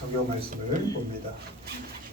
성경 말씀을 봅니다.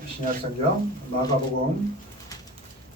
신약성경 마가복음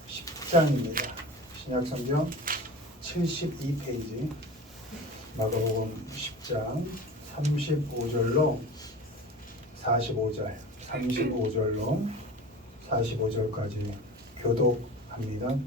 10장입니다. 신약성경 72페이지 마가복음 10장 35절로 45절 35절로 45절까지 교독합니다.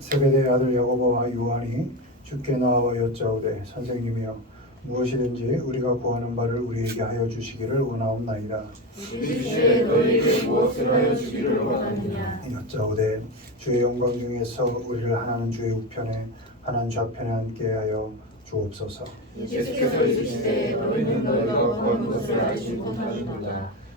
세베대의 아들 야고보와 요한이 주께 나와 여짜오되 선생님이여 무엇이든지 우리가 구하는 바를 우리에게 하여 주시기를 원하옵나이다. 우리 주에 너희에게 무엇을 하여 주기를 원하느냐. 여짜오되 주의 영광 중에서 우리를 하나는 주의 우편에 하나는 좌편에 앉게 하여 주옵소서. 예수께서 이르시되 너희는 너희가 구하는 것을 알지 못하는도다.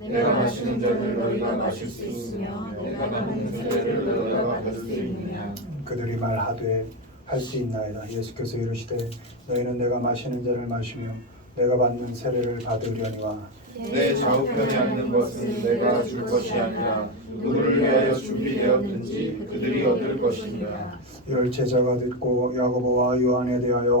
내가 마시는 잔을 너희가 마실 수 있으며 내가 받는 세례를 너희가 받을 수 있느냐. 그들이 말하되 할 수 있나이다. 예수께서 이르시되 너희는 내가 마시는 잔을 마시며 내가 받는 세례를 받으려니와 내 좌우편에 앉는 것은 내가 줄 것이 아니라 누구를 위하여 준비되었든지 그들이 얻을 것이니라. 열 제자가 듣고 야고보와 요한에 대하여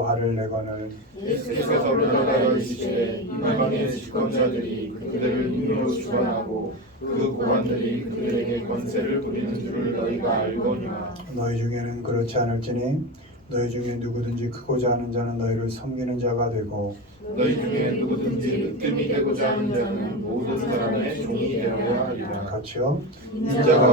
화를 내거늘 예수께서 불러가 이르시되 이방인의 집권자들이 그들을 임의로 주관하고 그 고관들이 그들에게 권세를 부리는 줄을 너희가 알거니와. 너희 중에는 그렇지 않을지니 너희 중에 누구든지 크고자 하는 자는 너희를 섬기는 자가 되고 너희 중에 누구든지 으뜸이 되고자 하는 자는 모든 사람의 종이 되어야 하리라. 같이요. 인자가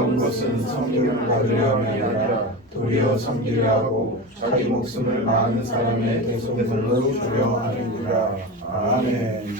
온 것은 섬김을 받으려 함이 아니라 도리어 섬기려 하고 자기 목숨을 많은 사람의 대속물로 주려 하느니라. 아멘.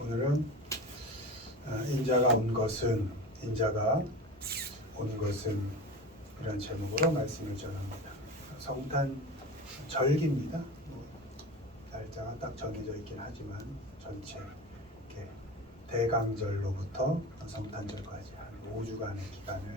오늘은 인자가 온 것은 이런 제목으로 말씀을 전합니다. 성탄 절기입니다. 날짜가 딱 정해져 있긴 하지만 전체 이렇게 대강절로부터 성탄절까지 한 5주간의 기간을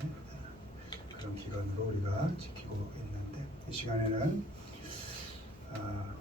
그런 기간으로 우리가 지키고 있는데 이 시간에는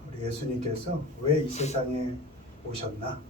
우리 예수님께서 왜 이 세상에 오셨나?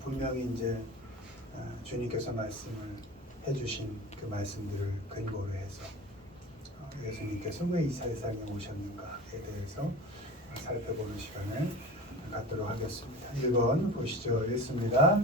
분명히 이제 주님께서 말씀을 해주신 그 말씀들을 근거로 해서 예수님께서 왜 이 세상에 오셨는가에 대해서 살펴보는 시간을 갖도록 하겠습니다. 1번 보시죠. 읽습니다.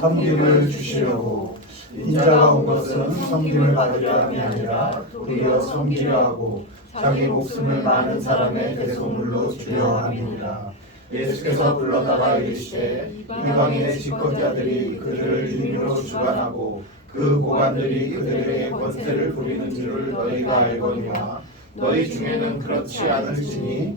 섬김을 주시려고 인자가 온 것은 섬김을 받으려 함이 아니라 도리어 섬기려 하고 자기 목숨을 많은 사람의 대속물로 주려 함이니라. 예수께서 불러다가 이르시되 이방인의 집권자들이 그들을 임의로 주관하고 그 고관들이 그들에게 권세를 부리는 줄을 너희가 알거니와. 너희 중에는 그렇지 않을지니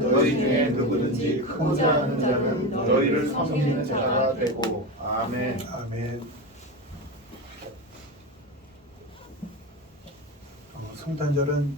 너희 중에 누구든지 크고자 하는 자는 너희를 섬기는 자가 되고. 아멘. 아멘. 성탄절은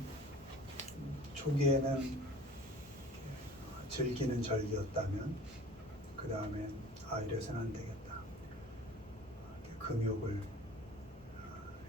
초기에는 즐기는 절기였다면 그 다음에 이래서는 안 되겠다. 금욕을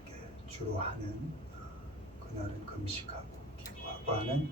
이렇게 주로 하는 그날은 금식하고 기도하고 하는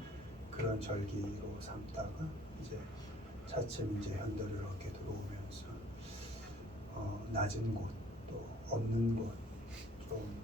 그런 절기로 삼다가 이제 차츰 이제 현대를 이렇게 들어오면서 낮은 곳 또 없는 곳 좀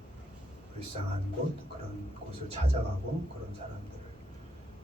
불쌍한 곳 그런 곳을 찾아가고 그런 사람들을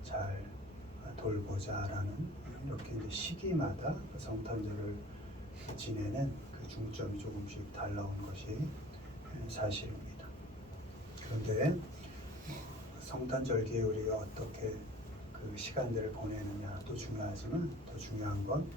잘 돌보자라는 이렇게 이제 시기마다 그 성탄절을 지내는 그 중점이 조금씩 달라온 것이 사실입니다. 그런데 성탄절기에 우리가 어떻게 그 시간들을 보내느냐도 중요하지만 더 중요한 건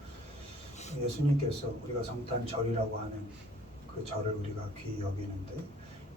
예수님께서 우리가 성탄절이라고 하는 그 절을 우리가 귀히 여기는데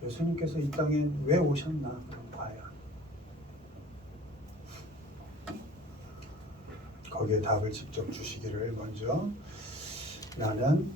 예수님께서 이 땅에 왜 오셨나? 그럼 과연 거기에 답을 직접 주시기를 먼저 나는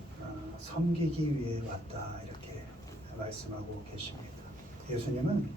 섬기기 위해 왔다 이렇게 말씀하고 계십니다. 예수님은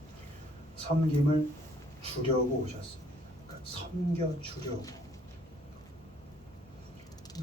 섬김을 주려고 오셨습니다. 그러니까 섬겨주려고.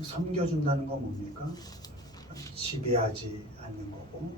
섬겨준다는 건 뭡니까? 지배하지 않는 거고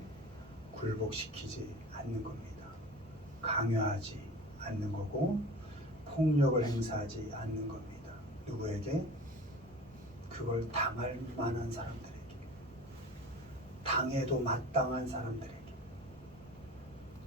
굴복시키지 않는 겁니다. 강요하지 않는 거고 폭력을 행사하지 않는 겁니다. 누구에게? 그걸 당할 만한 사람들에게, 당해도 마땅한 사람들에게,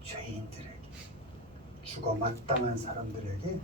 죄인들에게, 죽어 마땅한 사람들에게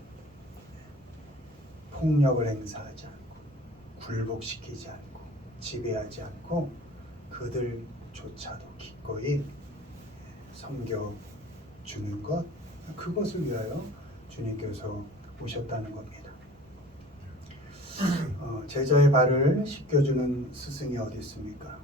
폭력을 행사하지 않고 굴복시키지 않고 지배하지 않고 그들조차도 기꺼이 섬겨주는 것, 그것을 위하여 주님께서 오셨다는 겁니다. 제자의 발을 씻겨주는 스승이 어디 있습니까?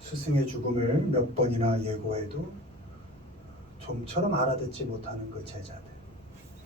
스승의 죽음을 몇 번이나 예고해도 좀처럼 알아듣지 못하는 그 제자들,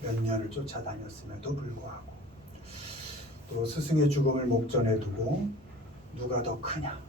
몇 년을 쫓아다녔음에도 불구하고 또 스승의 죽음을 목전에 두고 누가 더 크냐,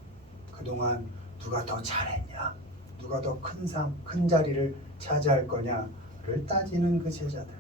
그동안 누가 더 잘했냐, 누가 더 큰 상, 큰 자리를 차지할 거냐를 따지는 그 제자들,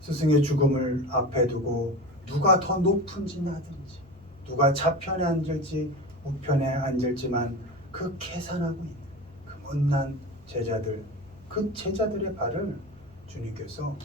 스승의 죽음을 앞에 두고 누가 더 높은 진하든지, 누가 좌편에 앉을지 우편에 앉을지만 그 계산하고 있는 그 못난 제자들, 그 제자들의 발을 주님께서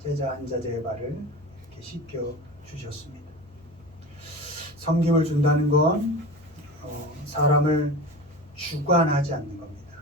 제자 한 제자의 발을 이렇게 씻겨 주셨습니다. 섬김을 준다는 건 사람을 주관하지 않는 겁니다.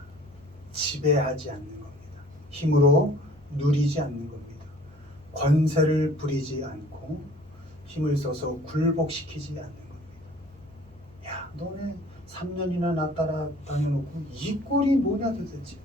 지배하지 않는 겁니다. 힘으로 누리지 않는 겁니다. 권세를 부리지 않고 힘을 써서 굴복시키지 않는 겁니다. 야, 너네 3년이나 나 따라다녀놓고 이 꼴이 뭐냐 도대체.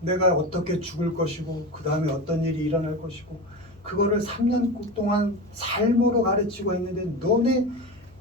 내가 어떻게 죽을 것이고 그 다음에 어떤 일이 일어날 것이고 그거를 3년 동안 삶으로 가르치고 있는데 너네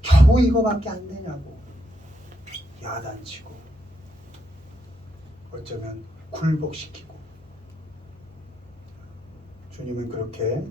겨우 이거밖에 안 되냐고 야단치고 어쩌면 굴복시키고. 주님은 그렇게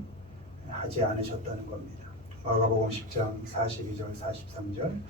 하지 않으셨다는 겁니다. 마가복음 10장 42절 43절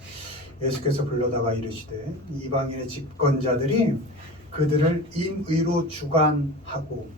예수께서 불러다가 이르시되 이방인의 집권자들이 그들을 임의로 주관하고,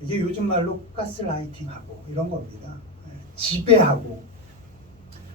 이게 요즘 말로 가스라이팅하고 이런 겁니다. 지배하고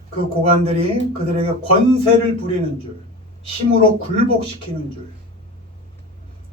그 고관들이 그들에게 권세를 부리는 줄, 힘으로 굴복시키는 줄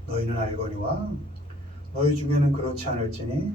너희는 알거니와 너희 중에는 그렇지 않을지니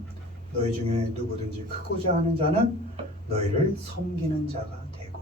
너희 중에 누구든지 크고자 하는 자는 너희를 섬기는 자가 되고.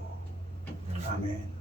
아멘.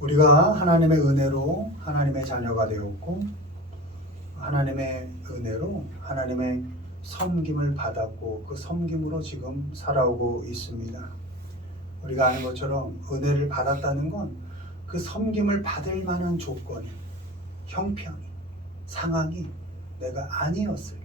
우리가 하나님의 은혜로 하나님의 자녀가 되었고 하나님의 은혜로 하나님의 섬김을 받았고 그 섬김으로 지금 살아오고 있습니다. 우리가 아는 것처럼 은혜를 받았다는 건 그 섬김을 받을 만한 조건이, 형편이, 상황이 내가 아니었을 때,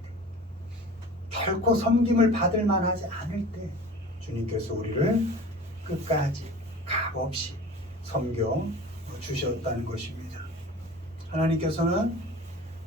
결코 섬김을 받을 만하지 않을 때 주님께서 우리를 끝까지 값없이 섬겨 주셨다는 것입니다. 하나님께서는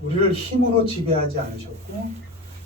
우리를 힘으로 지배하지 않으셨고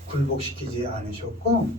굴복시키지 않으셨고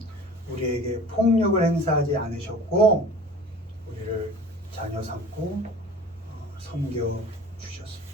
우리에게 폭력을 행사하지 않으셨고 우리를 자녀 삼고 섬겨 주셨습니다.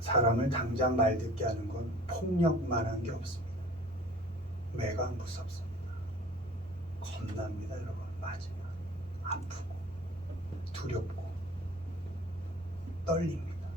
사람을 당장 말 듣게 하는 건 폭력만한 게 없습니다. 매가 무섭습니다. 겁납니다, 여러분. 맞으면 아프고 두렵고 떨립니다.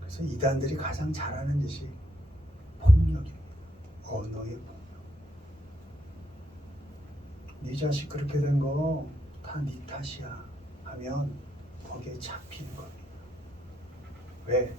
그래서 이단들이 가장 잘하는 짓이 폭력입니다. 언어의 폭력. 네 자식 그렇게 된 거 다 네 탓이야 하면 거기에 잡히는 겁니다. 왜?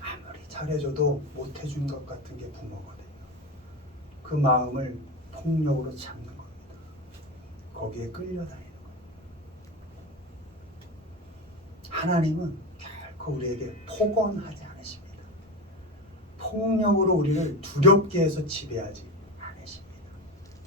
아무리 잘해줘도 못해준 것 같은 게 부모거든요. 그 마음을 폭력으로 잡는 겁니다. 거기에 끌려다니는 겁니다. 하나님은 결코 우리에게 폭언하지 않으십니다. 폭력으로 우리를 두렵게 해서 지배하지 않으십니다.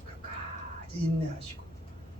끝까지 인내하시고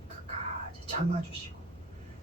끝까지 참아주시고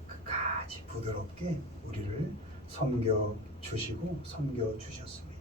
끝까지 부드럽게 우리를 섬겨주시고 섬겨주셨습니다.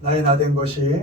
나의 나된 것이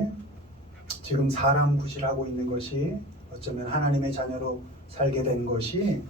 지금 사람 구실하고 있는 것이 어쩌면 하나님의 자녀로 살게 된 것이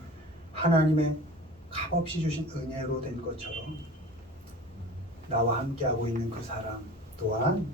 하나님의 값없이 주신 은혜로 된 것처럼 나와 함께하고 있는 그 사람 또한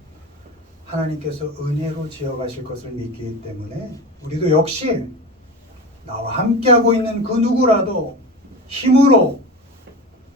하나님께서 은혜로 지어가실 것을 믿기 때문에 우리도 역시 나와 함께하고 있는 그 누구라도 힘으로,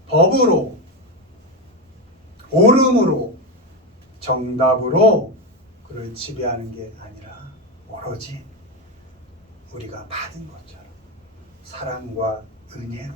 법으로, 옳음으로, 정답으로 그를 지배하는 게 아니라 오로지 우리가 받은 것처럼 사랑과 은혜로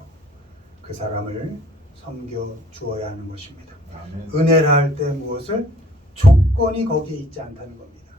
그 사람을 섬겨 주어야 하는 것입니다. 아멘. 은혜라 할 때 무엇을? 조건이 거기에 있지 않다는 겁니다.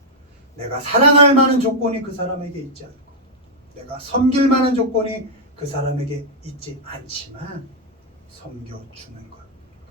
내가 사랑할 만한 조건이 그 사람에게 있지 않고 내가 섬길 만한 조건이 그 사람에게 있지 않지만 섬겨주는 것,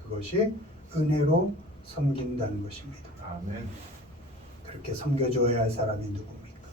그것이 은혜로 섬긴다는 것입니다. 아멘. 그렇게 섬겨줘야 할 사람이 누굽니까?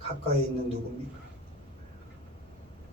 가까이 있는 누굽니까?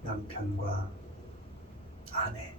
남편과 아내.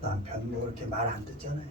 남편은 뭐 그렇게 말 안 듣잖아요.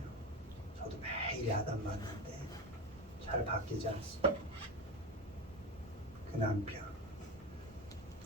저도 매일 야단 맞는데 잘 바뀌지 않습니다. 그 남편,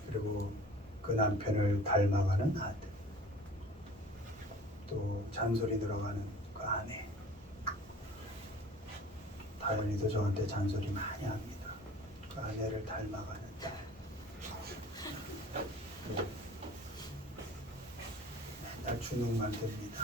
그리고 그 남편을 닮아가는 아들, 또 잔소리 들어가는 그 아내. 다현이도 저한테 잔소리 많이 합니다. 그 아내를 닮아가는 딸. 맨날 주눅만 듭니다.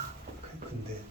근데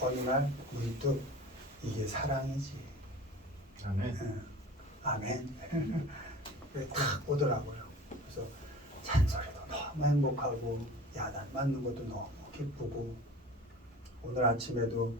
어느 날 문득 이게 사랑이지. 아멘. 응. 아멘. 딱 오더라고요. 그래서 잔소리도 너무 행복하고 야단 맞는 것도 너무 기쁘고, 오늘 아침에도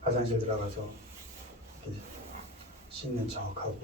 화장실 들어가서 이렇게 씻는 척하고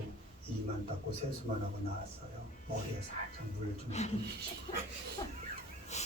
이만 닦고 세수만 하고 나왔어요. 머리에 살짝 물 좀 묻히고.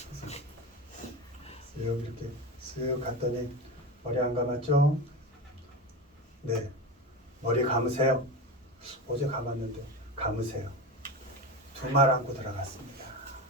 그래서 쓱 이렇게 쓱 갔더니 머리 안 감았죠? 네. 머리 감으세요. 어제 감았는데 감으세요. 두 말 안고 들어갔습니다.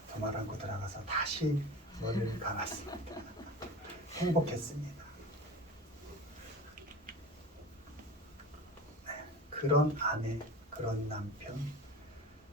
두 말 안고 들어가서 다시 머리를 감았습니다. 행복했습니다. 네. 그런 아내, 그런 남편,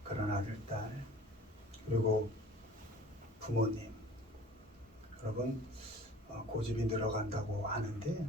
그런 아들, 딸, 그리고 부모님. 여러분, 고집이 늘어간다고 하는데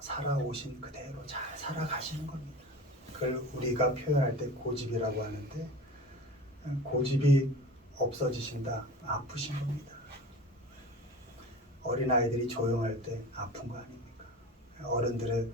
살아오신 그대로 잘 살아가시는 겁니다. 그걸 우리가 표현할 때 고집이라고 하는데, 고집이 없어지신다, 아프신 겁니다. 어린아이들이 조용할 때 아픈 거 아닙니까? 어른들의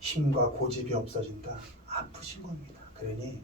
힘과 고집이 없어진다, 아프신 겁니다. 그러니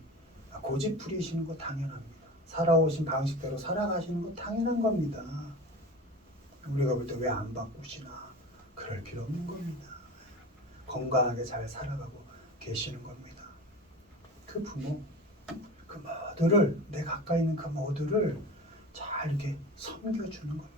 고집 부리시는 거 당연합니다. 살아오신 방식대로 살아가시는 거 당연한 겁니다. 우리가 볼 때 왜 안 바꾸시나, 그럴 필요 없는 겁니다. 건강하게 잘 살아가고 계시는 겁니다. 그 부모, 그 모두를, 내 가까이 있는 그 모두를 잘 이렇게 섬겨주는 겁니다.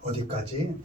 어디까지?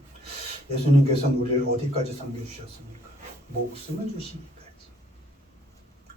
예수님께서는 우리를 어디까지 섬겨주셨습니까? 목숨을 주시기까지.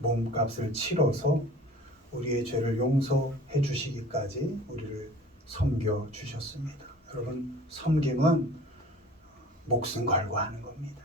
몸값을 치러서 우리의 죄를 용서해 주시기까지 우리를 섬겨주셨습니다. 여러분, 섬김은 목숨 걸고 하는 겁니다.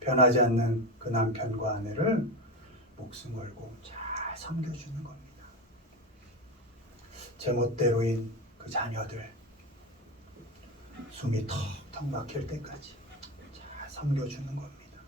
변하지 않는 그 남편과 아내를 목숨 걸고 잘 섬겨주는 겁니다. 제멋대로인 그 자녀들, 숨이 턱턱 막힐 때까지 잘 섬겨주는 겁니다.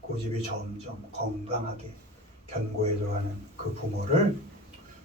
고집이 점점 건강하게 견고해져가는 그 부모를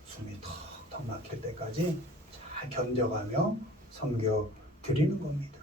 숨이 턱턱 막힐 때까지 잘 견뎌가며 섬겨드리는 겁니다.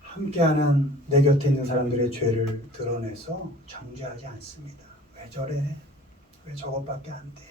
함께하는 내 곁에 있는 사람들의 죄를 드러내서 정죄하지 않습니다. 왜 저래? 왜 저것밖에 안 돼?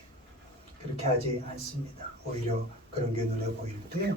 그렇게 하지 않습니다. 오히려 그런 게 눈에 보일 때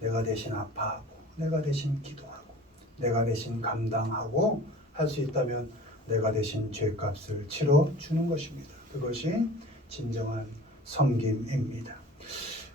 내가 대신 아파하고, 내가 대신 기도하고, 내가 대신 감당하고 할 수 있다면 내가 대신 죄값을 치러주는 것입니다. 그것이 진정한 섬김입니다.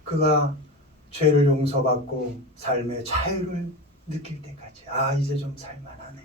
그가 죄를 용서받고 삶의 자유를 느낄 때까지, 이제 좀 살만하네.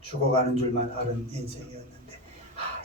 죽어가는 줄만 아는 인생이었는데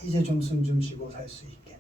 이제 좀 숨 좀 쉬고 살 수 있겠네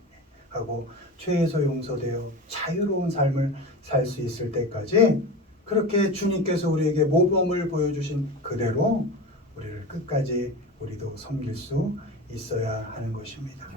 하고 죄에서 용서되어 자유로운 삶을 살 수 있을 때까지, 그렇게 주님께서 우리에게 모범을 보여주신 그대로 우리를 끝까지 우리도 섬길 수 있어야 하는 것입니다.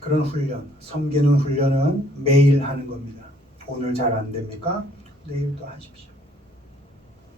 그런 훈련, 섬기는 훈련은 매일 하는 겁니다. 오늘 잘 안 됩니까? 내일 또 하십시오.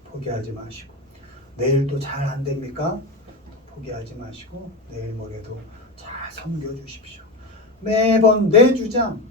포기하지 마시고. 내일 또 잘 안 됩니까? 포기하지 마시고 내일 모레도 잘 섬겨주십시오. 매번 내 주장,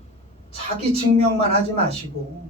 자기 증명만 하지 마시고,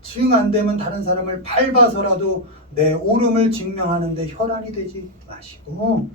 증 안 되면 다른 사람을 밟아서라도 내 옳음을 증명하는데 혈안이 되지 마시고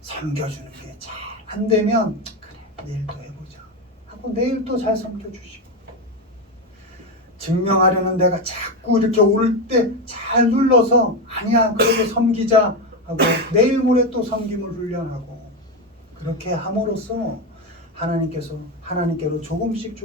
섬겨주는 게 잘 안 되면 그래 내일 또 해보자 하고 내일 또 잘 섬겨주시고, 증명하려는 내가 자꾸 이렇게 올 때 잘 눌러서 아니야 그래도 섬기자 하고 내일 모레 또 섬김을 훈련하고, 그렇게 함으로써 하나님께로 조금씩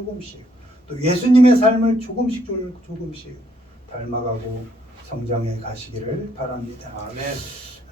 또 예수님의 삶을 조금씩 닮아가고 성장해 가시기를 바랍니다. 아멘.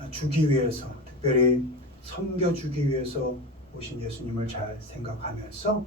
주기 위해서, 특별히 섬겨주기 위해서 오신 예수님을 잘 생각하면서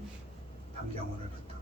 당장 오늘부터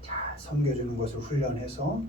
잘 섬겨주는 것을 훈련해서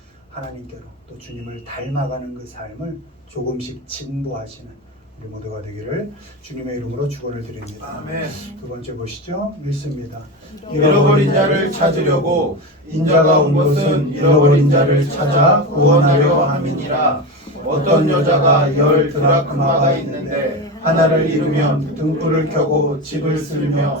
하나님께로 또 주님을 닮아가는 그 삶을 조금씩 진보하시는 우리 모두가 되기를 주님의 이름으로 축원을 드립니다. 아멘. 두 번째 보시죠. 읽습니다. 잃어버린 자를 찾으려고 인자가 온 것은 잃어버린 자를 찾아 구원하려 함이니라. 어떤 여자가 10 드라크마가 있는데 하나를 잃으면 등불을 켜고 집을 쓸며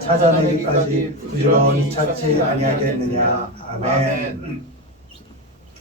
찾아내기까지 부지런히 찾지 아니하겠느냐. 아멘.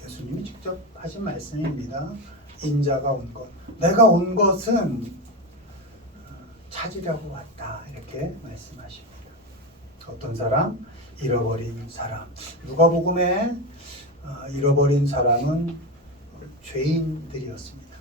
예수님이 직접 하신 말씀입니다. 인자가 온 것, 내가 온 것은 찾으려고 왔다, 이렇게 말씀하십니다. 어떤 사람? 잃어버린 사람. 누가복음에 잃어버린 사람은 죄인들이었습니다.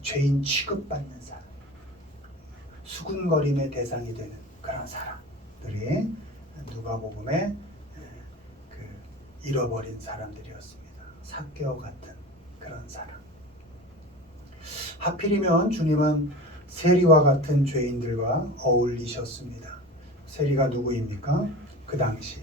죄인 취급받는 사람, 수군거림의 대상이 되는 그런 사람들이 누가복음에 그 잃어버린 사람들이었습니다. 삭개오 같은 그런 사람. 하필이면 주님은 세리와 같은 죄인들과 어울리셨습니다. 세리가 누구입니까? 그 당시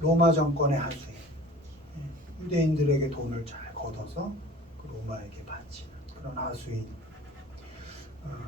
로마 정권의 하수인, 유대인들에게 돈을 잘 걷어서 그 로마에게 바치는 그런 하수인.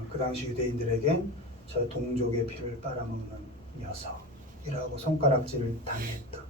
그 당시 유대인들에겐 저 동족의 피를 빨아먹는 녀석이라고 손가락질을 당했던,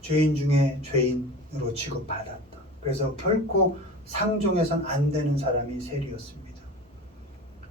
죄인 중에 죄인으로 취급받았던, 그래서 결코 상종해선 안 되는 사람이 세리였습니다.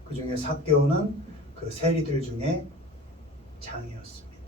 그 중에 삭개오는 그 세리들 중에 장이었습니다.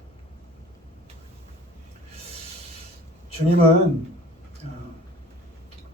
주님은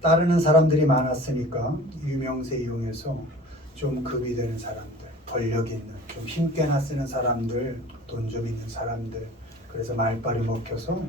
따르는 사람들이 많았으니까 유명세 이용해서 좀 급이 되는 사람들, 권력 있는, 좀 힘께나 쓰는 사람들, 돈 좀 있는 사람들, 그래서 말빨이 먹혀서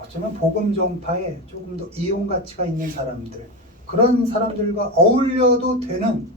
어쩌면 복음 전파에 조금 더 이용 가치가 있는 사람들, 그런 사람들과 어울려도 되는,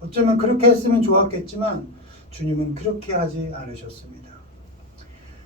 어쩌면 그렇게 했으면 좋았겠지만 주님은 그렇게 하지 않으셨습니다.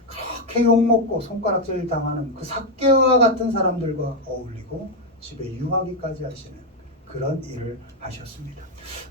그렇게 욕먹고 손가락질 당하는 그 삭개오와 같은 사람들과 어울리고 집에 유하기까지 하시는 그런 일을 하셨습니다.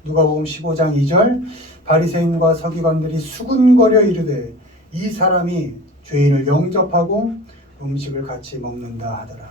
누가복음 15장 2절, 바리새인과 서기관들이 수군거려 이르되 이 사람이 죄인을 영접하고 음식을 같이 먹는다 하더라.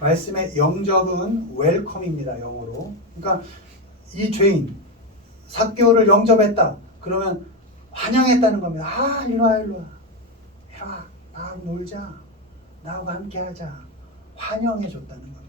말씀의 영접은 웰컴입니다, 영어로. 그러니까 이 죄인 삭개오를 영접했다 그러면 환영했다는 겁니다. 아, 일로와 나하고 놀자, 나하고 함께 하자, 환영해 줬다는 겁니다.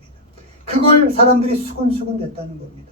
그걸 사람들이 수군수군 됐다는 겁니다.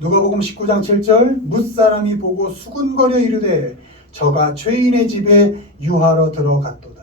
누가복음 19장 7절, 뭇사람이 보고 수군거려 이르되 저가 죄인의 집에 유하러 들어갔도다.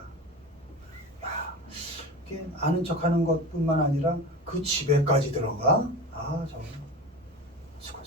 아는 척하는 것뿐만 아니라 그 집에까지 들어가? 아, 저는 수군.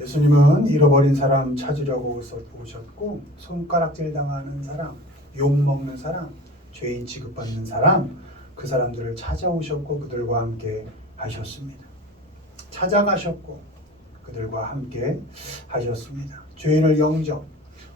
예수님은 잃어버린 사람 찾으려고 오셨고, 손가락질 당하는 사람, 욕먹는 사람, 죄인 취급받는 사람, 그 사람들을 찾아오셨고 그들과 함께 하셨습니다. 찾아가셨고 그들과 함께 하셨습니다. 죄인을 영접,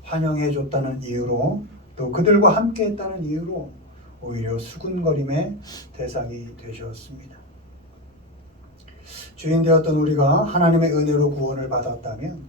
환영해 줬다는 이유로, 또 그들과 함께 했다는 이유로 오히려 수군거림의 대상이 되셨습니다. 죄인 되었던 우리가 하나님의 은혜로 구원을 받았다면,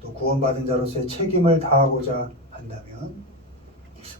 또 구원받은 자로서의 책임을 다하고자 한다면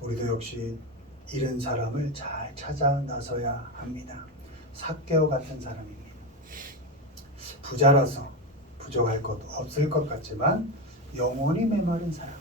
우리도 역시 잃은 사람을 잘 찾아 나서야 합니다. 삭개오 같은 사람입니다. 부자라서 부족할 것 없을 것 같지만 영원히 메마른 사람,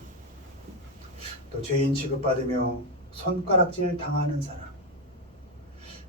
또 죄인 취급받으며 손가락질 당하는 사람,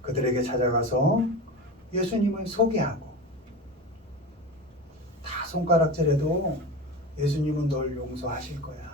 그들에게 찾아가서 예수님을 소개하고, 다 손가락질해도 예수님은 널 용서하실 거야.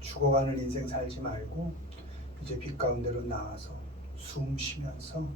죽어가는 인생 살지 말고 이제 빛 가운데로 나와서 숨 쉬면서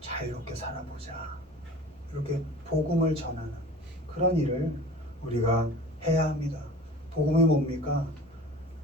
자유롭게 살아보자, 이렇게 복음을 전하는 그런 일을 우리가 해야 합니다. 복음이 뭡니까?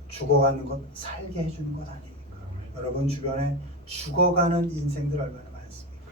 죽어가는 것 살게 해주는 것 아닙니까? 여러분 주변에 죽어가는 인생들 얼마나 많습니까?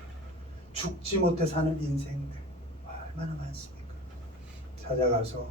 죽지 못해 사는 인생들 얼마나 많습니까? 찾아가서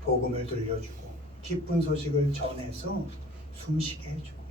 복음을 들려주고 기쁜 소식을 전해서 숨쉬게 해주고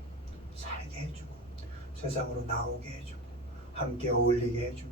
살게 해주고 세상으로 나오게 해주고 함께 어울리게 해주고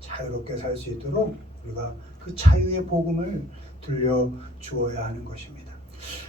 자유롭게 살 수 있도록 우리가 그 자유의 복음을 들려주어야 하는 것입니다.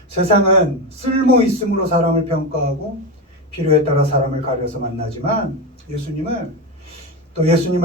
세상은 쓸모 있음으로 사람을 평가하고 필요에 따라 사람을 가려서 만나지만 예수님을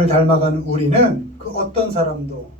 닮아가는 우리는 그 어떤 사람도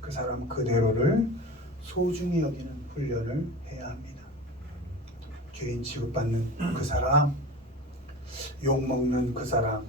그 사람 그대로를 소중히 여기는 훈련을 해야 합니다. 죄인 취급받는 그 사람, 욕먹는 그 사람,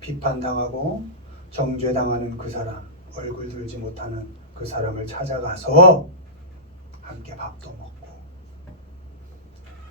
비판당하고 정죄당하는 그 사람, 얼굴 들지 못하는 그 사람을 찾아가서 함께 밥도 먹고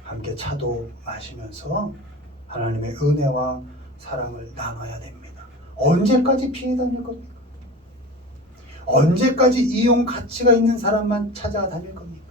함께 차도 마시면서 하나님의 은혜와 사랑을 나눠야 됩니다. 언제까지 피해 다닐 겁니까? 언제까지 이용 가치가 있는 사람만 찾아다닐 겁니까?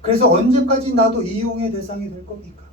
그래서 언제까지 나도 이용의 대상이 될 겁니까?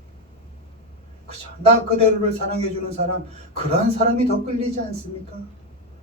그죠? 나 그대로를 사랑해주는 사람, 그런 사람이 더 끌리지 않습니까?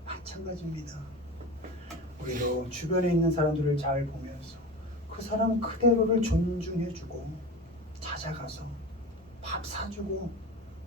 마찬가지입니다. 우리도 주변에 있는 사람들을 잘 보면서 그 사람 그대로를 존중해주고 찾아가서 밥 사주고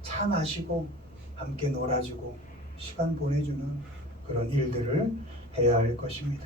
차 마시고 함께 놀아주고 시간 보내주는 그런 일들을 해야 할 것입니다.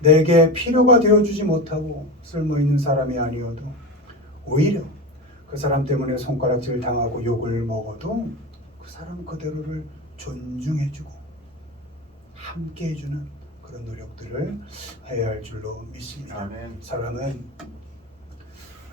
내게 필요가 되어주지 못하고 쓸모있는 사람이 아니어도 오히려 그 사람 때문에 손가락질 당하고 욕을 먹어도 그 사람 그대로를 존중해주고 함께 해주는 그런 노력들을 해야 할 줄로 믿습니다. 아멘. 사람은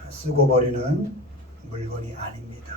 쓰고 버리는 물건이 아닙니다.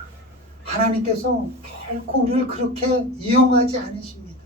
하나님께서 결코 우리를 그렇게 이용하지 않으십니다.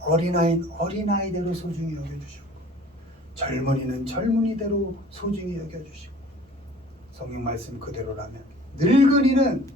어린아이는 어린아이대로 소중히 여겨주시고 젊은이는 젊은이대로 소중히 여겨주시고 성경 말씀 그대로라면 늙은이는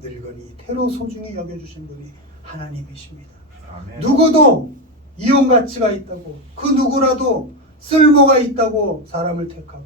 늙은이대로 소중히 여겨주신 분이 하나님이십니다. 아멘. 누구도 이용 가치가 있다고 그 누구라도 쓸모가 있다고 사람을 택하고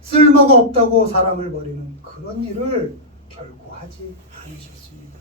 쓸모가 없다고 사람을 버리는 그런 일을 결코 하지 않으셨습니다.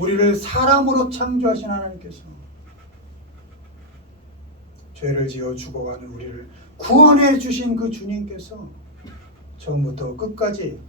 우리를 사람으로 창조하신 하나님께서 죄를 지어 죽어가는 우리를 구원해 주신 그 주님께서 처음부터 끝까지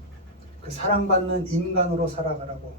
그 사랑받는 인간으로 살아가라고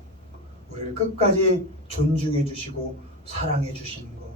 우리를 끝까지 존중해 주시고 사랑해 주시는 것,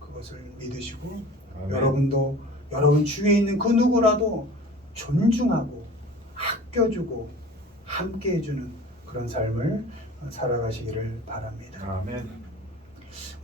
그것을 믿으시고 아멘. 여러분도 여러분 주위에 있는 그 누구라도 존중하고 아껴주고 함께 해주는 그런 삶을 살아가시기를 바랍니다. 아멘.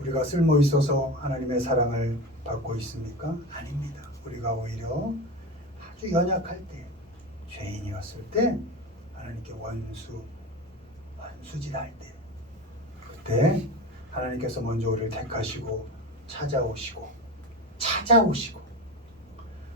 우리가 쓸모 있어서 하나님의 사랑을 받고 있습니까? 아닙니다. 우리가 오히려 아주 연약할 때, 죄인이었을 때 하나님께 원수질할 때, 그때 하나님께서 먼저 우리를 택하시고 찾아오시고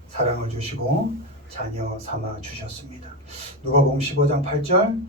사랑을 주시고 자녀 삼아 주셨습니다. 누가복음 15장 8절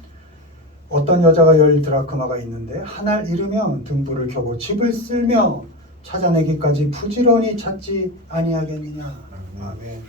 어떤 여자가 10드라크마가 있는데 한 알 잃으면 등불을 켜고 집을 쓸며 찾아내기까지 부지런히 찾지 아니하겠느냐. 아멘.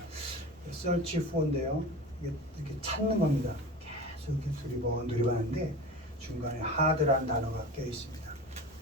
search for인데요. 이렇게 찾는 겁니다. 계속 이렇게 두리번두리번한데 중간에 hard라는 단어가 껴 있습니다.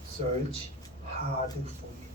search hard for입니다.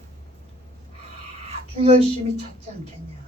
아주 열심히 찾지 않겠냐.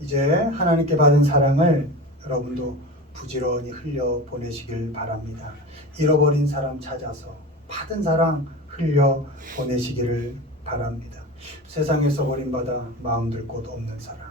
이제 하나님께 받은 사랑을 여러분도 부지런히 흘려 보내시길 바랍니다. 잃어버린 사람 찾아서 받은 사랑 흘려 보내시기를 바랍니다. 세상에서 버림받아 마음들 곳 없는 사람,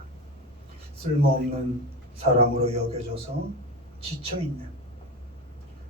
쓸모없는 사람으로 여겨져서 지쳐있는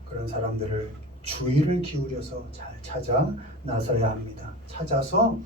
그런 사람들을 주의를 기울여서 잘 찾아 나서야 합니다. 찾아서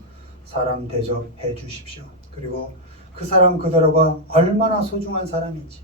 사람 대접해 주십시오. 그리고 그 사람 그대로가 얼마나 소중한 사람인지,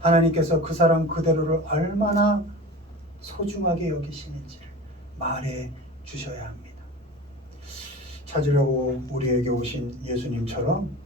하나님께서 그 사람 그대로를 얼마나 소중하게 여기시는지를 말해 주셔야 합니다. 찾으려고 우리에게 오신 예수님처럼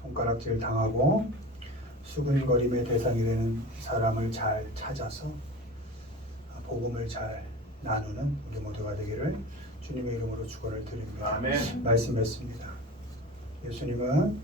손가락질 당하고 수근거림의 대상이 되는 사람을 잘 찾아서 복음을 잘 나누는 우리 모두가 되기를 주님의 이름으로 축원을 드립니다. 아멘. 말씀했습니다. 예수님은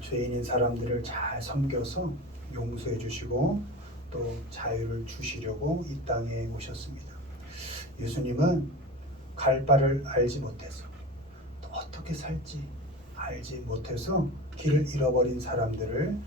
죄인인 사람들을 잘 섬겨서 용서해 주시고 또 자유를 주시려고 이 땅에 오셨습니다. 예수님은 갈 바를 알지 못해서 또 어떻게 살지 알지 못해서 길을 잃어버린 사람들을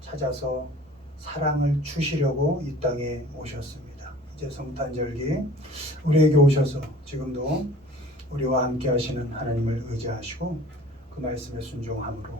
찾아서 사랑을 주시려고 이 땅에 오셨습니다. 이제 성탄절기 우리에게 오셔서 지금도 우리와 함께 하시는 하나님을 의지하시고 그 말씀에 순종함으로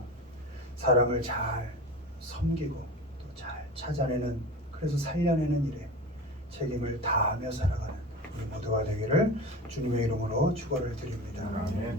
사람을 잘 섬기고 또 잘 찾아내는, 그래서 살려내는 일에 책임을 다하며 살아가는 우리 모두가 되기를 주님의 이름으로 축원을 드립니다. 아멘.